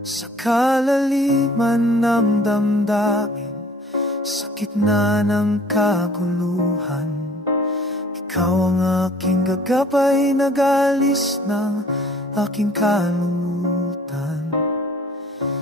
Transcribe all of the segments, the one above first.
Sa kalaliman ng damdamin, sa gitna ng kaguluhan, ikaw ang aking gagabay, nag-alis ng aking kalungkutan.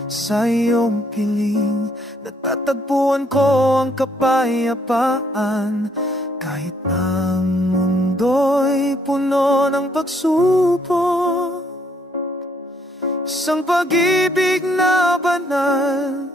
Sa iyong piling, natatagpuan ko ang kapayapaan. Kahit ang mundo'y puno ng pagsubok, isang pag-ibig na banal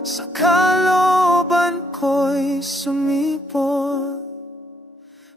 sa kalooban ko'y sumipot.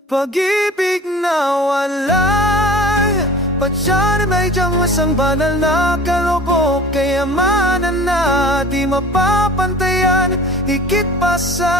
Pag-ibig na walay patyan, may diyang isang banal na kaloob, kayamanan na di mapapantayan, higit pa sa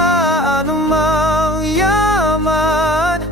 anumang yaman.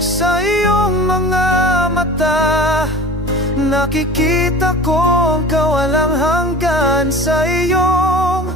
Sa iyong mga mata, nakikita ko ang kawalang hanggan. Sa iyong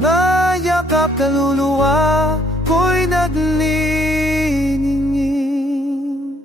mga yakap, kaluluwa ko'y nagniningning.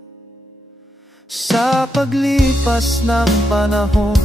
Sa paglipas ng panahon,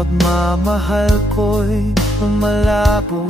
pagmamahal ko'y lumalabo.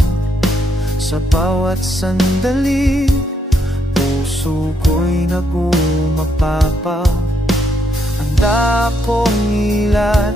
Sa bawat sandali, puso ko'y nagumapapaw. Handa kong ilan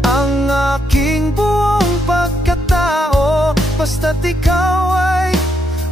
ang aking buong pagkatao, basta't ikaw ay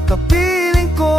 kapiling ko,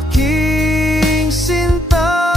aking sinta.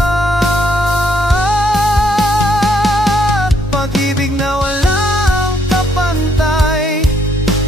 Pag-ibig na walang kapantay,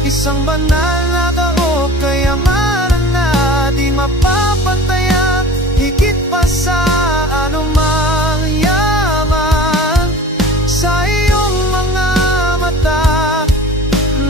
isang banal na taho, kayamanan na di mapapantayan, higit pa sa anumang yaman. Sa iyong mga mata,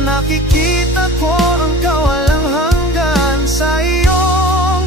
nakikita ko ang kawalang hanggan. Sa iyong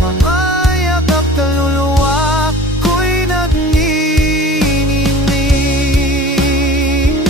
mga yakap, kaluluwa ko'y nagniningning.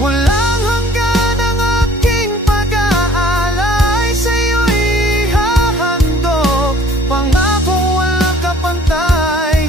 Walang hanggan ang aking pag-aalay, sa iyo'y hahandog. Pangakong walang kapantay,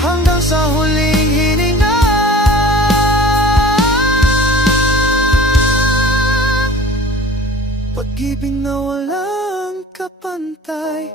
hanggang sa huling hininga. Pag-ibig na walang kapantay,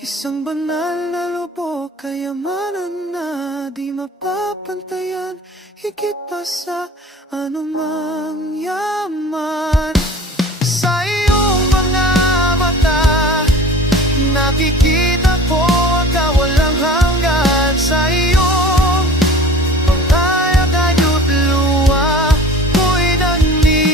isang banal na lubog, kayamanan na di mapapantayan, higit pa sa anumang